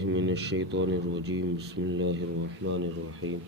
بالله من الشيطان الرجيم بسم الله الرحمن الرحيم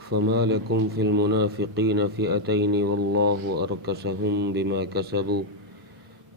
فما لكم في المنافقين فئتين والله أركسهم بما كسبوا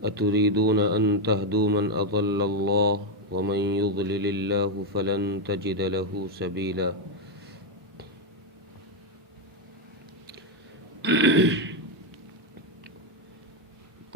أتريدون أن تهدوا من أضل الله ومن يضلل الله فلن تجد له سبيلا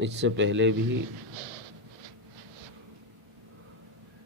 اس سے پہلے بھی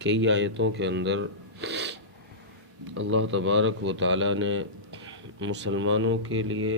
کئی آیتوں کے اندر اللہ تبارک و تعالی نے مسلمانوں کے لیے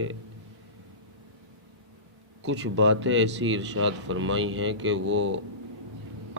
کچھ باتیں ایسی ارشاد فرمائی ہیں کہ وہ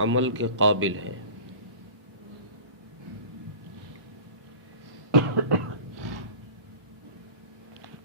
عمل کے قابل ہیں۔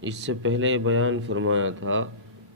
اس سے پہلے بیان فرمایا تھا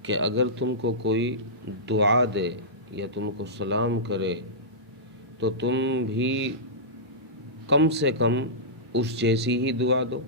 کہ اگر تم کو کوئی دعا دے یا تم کو سلام کرے تو تم بھی کم سے کم اس جیسی ہی دعا دو،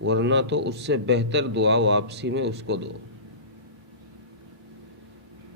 ورنہ تو اس سے بہتر دعا واپسی میں اس کو دو۔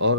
اور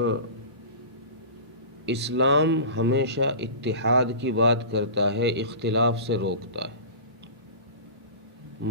اسلام ہمیشہ اتحاد کی بات کرتا ہے، اختلاف سے روکتا ہے۔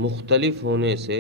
مختلف ہونے سے،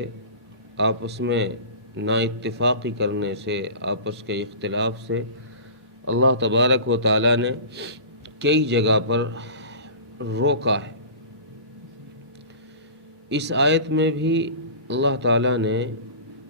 آپس میں نا اتفاقی کرنے سے، آپس کے اختلاف سے اللہ تبارک و تعالی نے کئی جگہ پر روکا ہے۔ اس آیت میں بھی اللہ تعالیٰ نے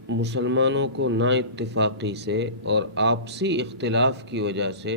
مسلمانوں کو نا اتفاقی سے اور آپسی اختلاف کی وجہ سے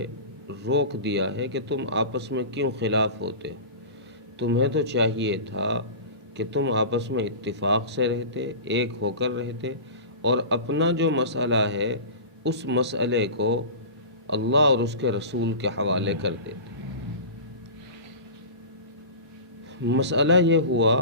روک دیا ہے کہ تم آپس میں کیوں خلاف ہوتے ہو۔ تمہیں تو چاہیے تھا کہ تم آپس میں اتفاق سے رہتے، ایک ہو کر رہتے، اور اپنا جو مسئلہ ہے اس مسئلے کو اللہ اور اس کے رسول کے حوالے کر دیتے۔ مسئلہ یہ ہوا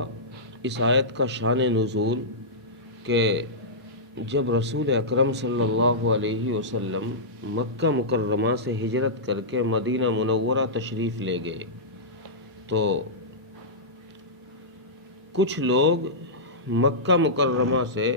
اس آیت کا شان نزول کہ جب رسول اکرم صلی اللہ علیہ وسلم مکہ مکرمہ سے ہجرت کر کے مدینہ منورہ تشریف لے گئے تو کچھ لوگ مکہ مکرمہ سے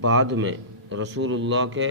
بعد میں رسول اللہ کے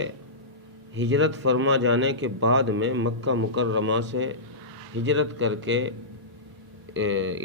ہجرت فرما جانے کے بعد میں مکہ مکرمہ سے ہجرت کر کے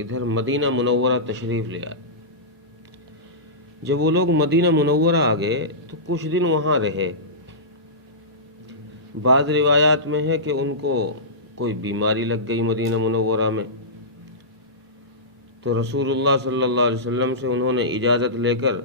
ادھر مدینہ منورہ تشریف لے آئے۔ جب وہ لوگ مدینہ منورہ آ گئے تو کچھ دن وہاں رہے۔ بعض روایات میں ہے کہ ان کو کوئی بیماری لگ گئی مدینہ منورہ میں، تو رسول اللہ صلی اللہ علیہ وسلم سے انہوں نے اجازت لے کر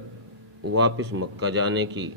واپس مکہ جانے کی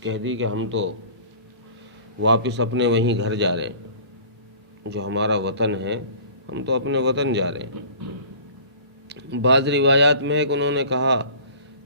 کہہ دی کہ ہم تو واپس اپنے وہیں گھر جا رہے ہیں، جو ہمارا وطن ہے ہم تو اپنے وطن جا رہے ہیں۔ بعض روایات میں ہے کہ انہوں نے کہا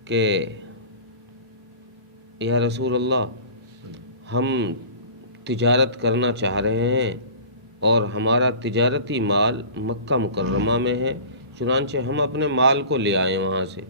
کہ یا رسول اللہ، ہم تجارت کرنا چاہ رہے ہیں اور ہمارا تجارتی مال مکہ مکرمہ میں ہے، چنانچہ ہم اپنے مال کو لے آئیں، وہاں سے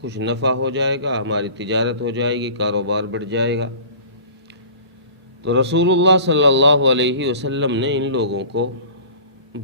کچھ نفع ہو جائے گا، ہماری تجارت ہو جائے گی، کاروبار بڑھ جائے گا۔ تو رسول اللہ صلی اللہ علیہ وسلم نے ان لوگوں کو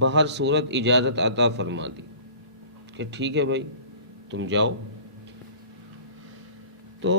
بہر صورت اجازت عطا فرما دی کہ ٹھیک ہے بھائی تم جاؤ۔ تو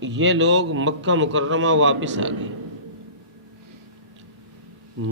یہ لوگ مکہ مکرمہ واپس آ گئے۔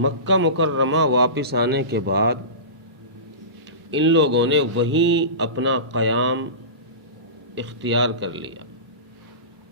مکہ مکرمہ واپس آنے کے بعد ان لوگوں نے وہیں اپنا قیام اختیار کر لیا،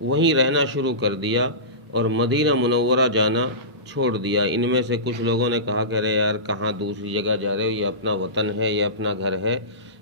وہیں رہنا شروع کر دیا اور مدینہ منورہ جانا چھوڑ دیا۔ ان میں سے کچھ لوگوں نے کہا کہ ارے یار کہاں دوسری جگہ جا رہے ہو، یہ اپنا وطن ہے، یہ اپنا گھر ہے،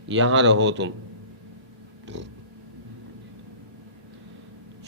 یہاں رہو تم۔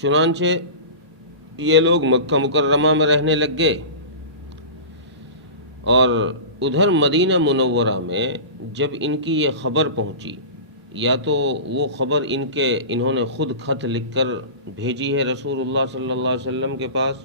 چنانچہ یہ لوگ مکہ مکرمہ میں رہنے لگ گئے، اور ادھر مدینہ منورہ میں جب ان کی یہ خبر پہنچی، یا تو وہ خبر انہوں نے خود خط لکھ کر بھیجی ہے رسول اللہ صلی اللہ علیہ وسلم کے پاس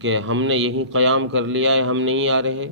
کہ ہم نے یہیں قیام کر لیا ہے، ہم نہیں آ رہے،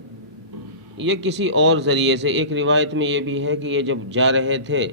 یہ کسی اور ذریعے سے۔ ایک روایت میں یہ بھی ہے کہ یہ جب جا رہے تھے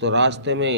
تو راستے میں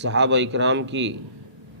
صحابہ اکرام کی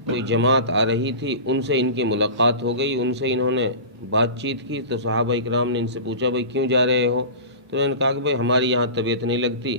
کوئی جماعت آ رہی تھی، ان سے ان کی ملاقات ہو گئی، ان سے انہوں نے بات چیت کی، تو صحابہ اکرام نے ان سے پوچھا بھائی کیوں جا رہے ہو؟ تو انہوں نے کہا کہ بھائی ہماری یہاں طبیعت نہیں لگتی،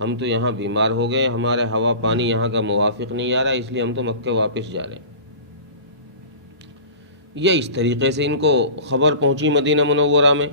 ہم تو یہاں بیمار ہو گئے، ہمارے ہوا پانی یہاں کا موافق نہیں آ رہا، اس لیے ہم تو مکہ واپس جا رہے ہیں۔ یا اس طریقے سے ان کو خبر پہنچی مدینہ منورہ میں،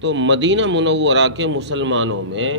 تو مدینہ منورہ کے مسلمانوں میں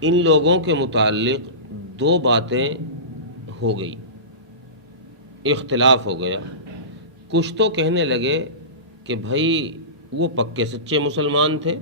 ان لوگوں کے متعلق دو باتیں ہو گئی، اختلاف ہو گیا۔ کچھ تو کہنے لگے کہ بھائی وہ پکے سچے مسلمان تھے،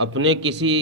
اپنے کسی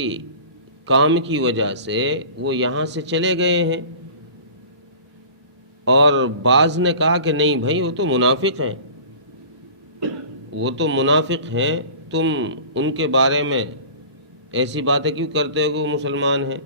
کام کی وجہ سے وہ یہاں سے چلے گئے ہیں، اور بعض نے کہا کہ نہیں بھائی وہ تو منافق ہیں، وہ تو منافق ہیں، تم ان کے بارے میں ایسی باتیں کیوں کرتے ہو کہ وہ مسلمان ہیں؟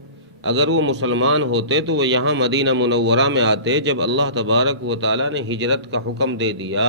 اگر وہ مسلمان ہوتے تو وہ یہاں مدینہ منورہ میں آتے، جب اللہ تبارک و تعالیٰ نے ہجرت کا حکم دے دیا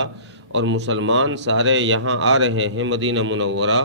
اور مسلمان سارے یہاں آ رہے ہیں مدینہ منورہ،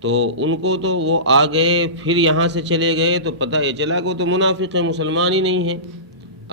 تو ان کو تو وہ آ گئے پھر یہاں سے چلے گئے تو پتہ یہ چلا کہ وہ تو منافق ہیں، مسلمان ہی نہیں ہیں۔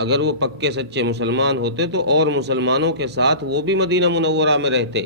اگر وہ پکے سچے مسلمان ہوتے تو اور مسلمانوں کے ساتھ وہ بھی مدینہ منورہ میں رہتے۔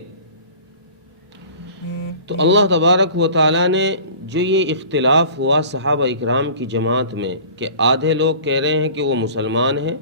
تو اللہ تبارک و تعالیٰ نے جو یہ اختلاف ہوا صحابہ اکرام کی جماعت میں کہ آدھے لوگ کہہ رہے ہیں کہ وہ مسلمان ہیں،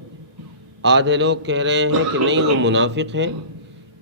آدھے لوگ کہہ رہے ہیں کہ نہیں وہ منافق ہیں،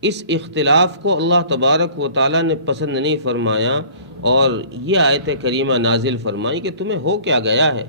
اس اختلاف کو اللہ تبارک و تعالیٰ نے پسند نہیں فرمایا، اور یہ آیت کریمہ نازل فرمائی کہ تمہیں ہو کیا گیا ہے،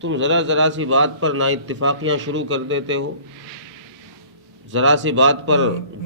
تم ذرا سی بات پر نا اتفاقیاں شروع کر دیتے ہو، ذرا سی بات پر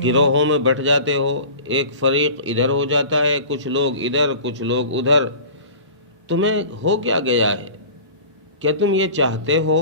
گروہوں میں بٹ جاتے ہو، ایک فریق ادھر ہو جاتا ہے، کچھ لوگ ادھر کچھ لوگ ادھر، تمہیں ہو کیا گیا ہے؟ کیا تم یہ چاہتے ہو،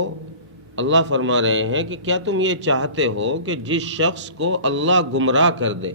اللہ فرما رہے ہیں کہ کیا تم یہ چاہتے ہو کہ جس شخص کو اللہ گمراہ کر دے،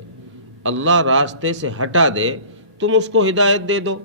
اللہ راستے سے ہٹا دے، تم اس کو ہدایت دے دو؟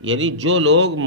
یعنی جو لوگ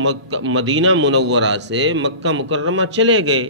مدینہ منورہ سے مکہ مکرمہ چلے گئے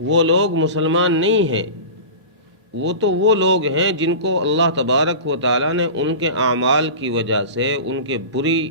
وہ لوگ مسلمان نہیں ہیں، وہ تو وہ لوگ ہیں جن کو اللہ تبارک و تعالیٰ نے ان کے اعمال کی وجہ سے، ان کے بری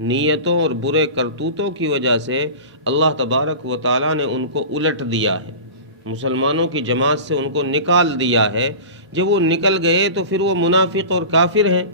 نیتوں اور برے کرتوتوں کی وجہ سے اللہ تبارک و تعالیٰ نے ان کو الٹ دیا ہے، مسلمانوں کی جماعت سے ان کو نکال دیا ہے۔ جب وہ نکل گئے تو پھر وہ منافق اور کافر ہیں۔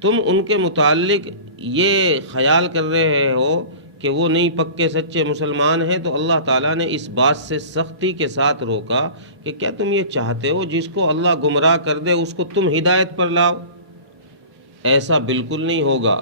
تم ان کے متعلق یہ خیال کر رہے ہو کہ وہ نہیں پکے سچے مسلمان ہیں، تو اللہ تعالیٰ نے اس بات سے سختی کے ساتھ روکا کہ کیا تم یہ چاہتے ہو جس کو اللہ گمراہ کر دے اس کو تم ہدایت پر لاؤ؟ ایسا بالکل نہیں ہوگا،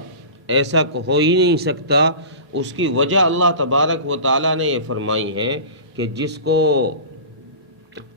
ایسا ہو ہی نہیں سکتا۔ اس کی وجہ اللہ تبارک و تعالیٰ نے یہ فرمائی ہے کہ جس کو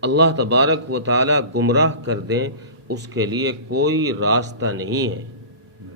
اللہ تبارک و تعالیٰ گمراہ کر دیں اس کے لیے کوئی راستہ نہیں ہے،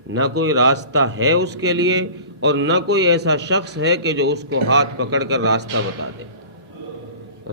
نہ کوئی راستہ ہے اس کے لیے، اور نہ کوئی ایسا شخص ہے کہ جو اس کو ہاتھ پکڑ کر راستہ بتا دے۔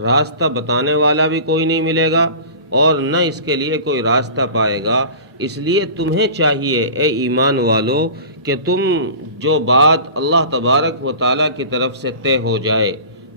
راستہ بتانے والا بھی کوئی نہیں ملے گا اور نہ اس کے لیے کوئی راستہ پائے گا۔ اس لیے تمہیں چاہیے اے ایمان والو کہ تم جو بات اللہ تبارک و تعالیٰ کی طرف سے طے ہو جائے،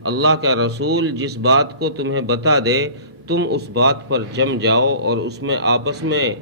اللہ کا رسول جس بات کو تمہیں بتا دے، تم اس بات پر جم جاؤ اور اس میں آپس میں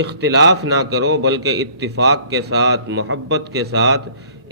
اختلاف نہ کرو، بلکہ اتفاق کے ساتھ، محبت کے ساتھ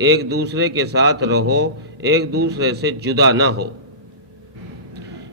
ایک دوسرے کے ساتھ رہو، ایک دوسرے سے جدا نہ ہو۔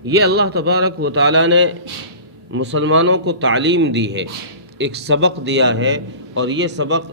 یہ اللہ تبارک و تعالیٰ نے مسلمانوں کو تعلیم دی ہے، ایک سبق دیا ہے، اور یہ سبق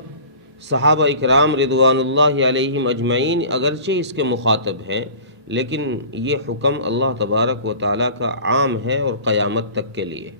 صحابہ اکرام رضوان اللہ علیہم اجمعین اگرچہ اس کے مخاطب ہیں، لیکن یہ حکم اللہ تبارک و تعالیٰ کا عام ہے اور قیامت تک کے لیے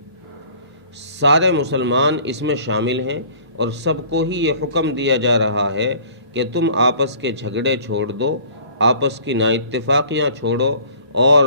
سارے مسلمان اس میں شامل ہیں، اور سب کو ہی یہ حکم دیا جا رہا ہے کہ تم آپس کے جھگڑے چھوڑ دو، آپس کی نا اتفاقیاں چھوڑو، اور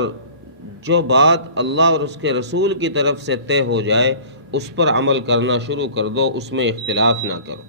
جو بات اللہ اور اس کے رسول کی طرف سے طے ہو جائے اس پر عمل کرنا شروع کر دو، اس میں اختلاف نہ کرو۔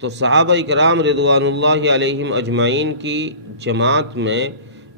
تو صحابہ کرام رضوان اللہ علیہم اجمعین کی جماعت میں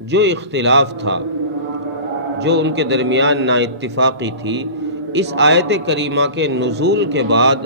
جو اختلاف تھا، جو ان کے درمیان نا اتفاقی تھی، اس آیت کریمہ کے نزول کے بعد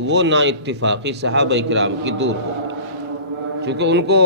وہ نا اتفاقی صحابہ کرام کی دور ہو گئی، چونکہ ان کو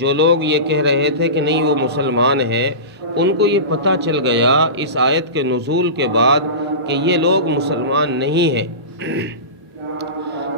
جو لوگ یہ کہہ رہے تھے کہ نہیں وہ مسلمان ہیں، ان کو یہ پتہ چل گیا اس آیت کے نزول کے بعد کہ یہ لوگ مسلمان نہیں ہیں،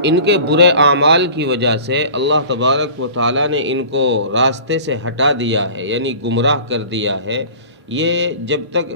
ان کے برے اعمال کی وجہ سے اللہ تبارک و تعالیٰ نے ان کو راستے سے ہٹا دیا ہے، یعنی گمراہ کر دیا ہے۔ یہ جب تک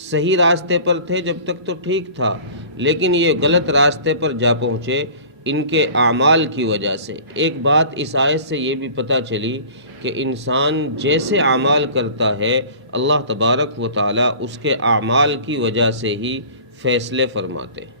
صحیح راستے پر تھے جب تک تو ٹھیک تھا، لیکن یہ غلط راستے پر جا پہنچے، ان کے اعمال کی وجہ سے۔ ایک بات اس آیت سے یہ بھی پتہ چلی کہ انسان جیسے اعمال کرتا ہے اللہ تبارک و تعالیٰ اس کے اعمال کی وجہ سے ہی فیصلے فرماتے ہیں۔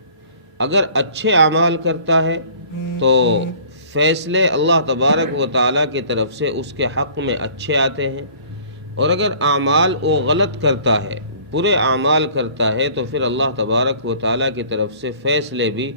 اگر اچھے اعمال کرتا ہے تو فیصلے اللہ تبارک و تعالیٰ کی طرف سے اس کے حق میں اچھے آتے ہیں، اور اگر اعمال وہ غلط کرتا ہے، برے اعمال کرتا ہے، تو پھر اللہ تبارک و تعالیٰ کی طرف سے فیصلے بھی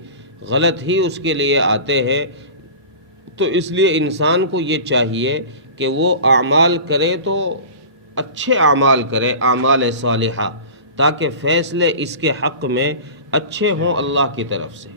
غلط ہی اس کے لیے آتے ہیں۔ تو اس لیے انسان کو یہ چاہیے کہ وہ اعمال کرے تو اچھے اعمال کرے، اعمال صالحہ، تاکہ فیصلے اس کے حق میں اچھے ہوں اللہ کی طرف سے۔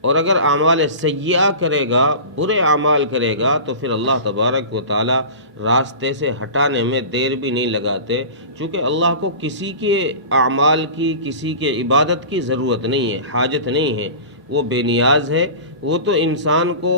اور اگر اعمال سیئہ کرے گا، برے اعمال کرے گا، تو پھر اللہ تبارک و تعالیٰ راستے سے ہٹانے میں دیر بھی نہیں لگاتے، چونکہ اللہ کو کسی کے اعمال کی، کسی کے عبادت کی ضرورت نہیں ہے، حاجت نہیں ہے، وہ بے نیاز ہے۔ وہ تو انسان کو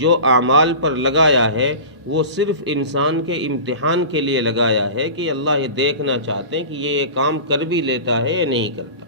جو اعمال پر لگایا ہے وہ صرف انسان کے امتحان کے لیے لگایا ہے کہ اللہ یہ دیکھنا چاہتے ہیں کہ یہ کام کر بھی لیتا ہے یا نہیں کرتا،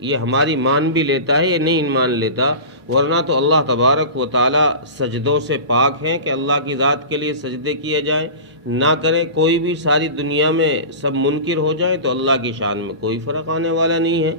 یہ ہماری مان بھی لیتا ہے یا نہیں مان لیتا، ورنہ تو اللہ تبارک و تعالیٰ سجدوں سے پاک ہیں کہ اللہ کی ذات کے لیے سجدے کیے جائیں، نہ کرے کوئی بھی، ساری دنیا میں سب منکر ہو جائیں تو اللہ کی شان میں کوئی فرق آنے والا نہیں ہے۔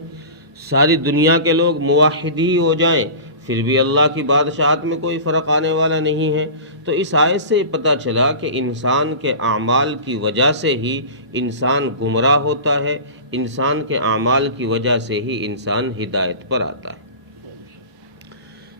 ساری دنیا کے لوگ موحد ہی ہو جائیں پھر بھی اللہ کی بادشاہت میں کوئی فرق آنے والا نہیں ہے۔ تو اس آیت سے پتہ چلا کہ انسان کے اعمال کی وجہ سے ہی انسان گمراہ ہوتا ہے، انسان کے اعمال کی وجہ سے ہی انسان ہدایت پر آتا ہے۔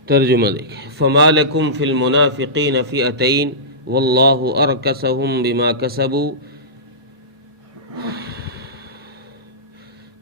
ترجمہ دیکھیں، فما لکم فی المنافقین فئتین واللہ ارکسہم بما کسبوا،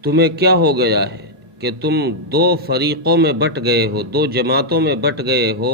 تمہیں کیا ہو گیا ہے کہ تم دو فریقوں میں بٹ گئے ہو، دو جماعتوں میں بٹ گئے ہو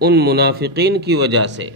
ان منافقین کی وجہ سے۔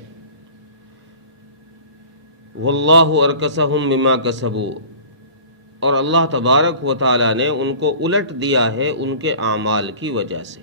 واللہ ارکسہم بما کسبوا، اور اللہ تبارک و تعالیٰ نے ان کو الٹ دیا ہے ان کے اعمال کی وجہ سے۔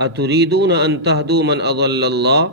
اتریدون ان تہدوا من اضل اللہ،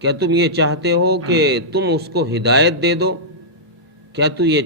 کیا تم یہ چاہتے ہو کہ تم اس کو ہدایت دے دو؟ کیا تو یہ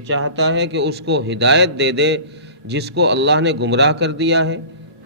چاہتا ہے کہ اس کو ہدایت دے دے جس کو اللہ نے گمراہ کر دیا ہے؟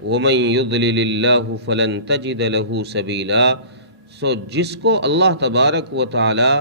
وَمَن يُضْلِلِ اللَّهُ فَلَن تَجِدَ لَهُ سَبِيلًا، جس کو اللہ تبارک و تعالی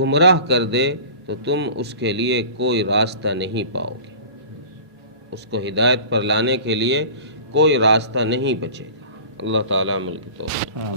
گمراہ کر دے تو تم اس کے لیے کوئی راستہ نہیں پاؤ گے، اس کو ہدایت پر لانے کے لیے کوئی راستہ نہیں بچے گا۔ اللہ تعالیٰ عمل کی توفیق۔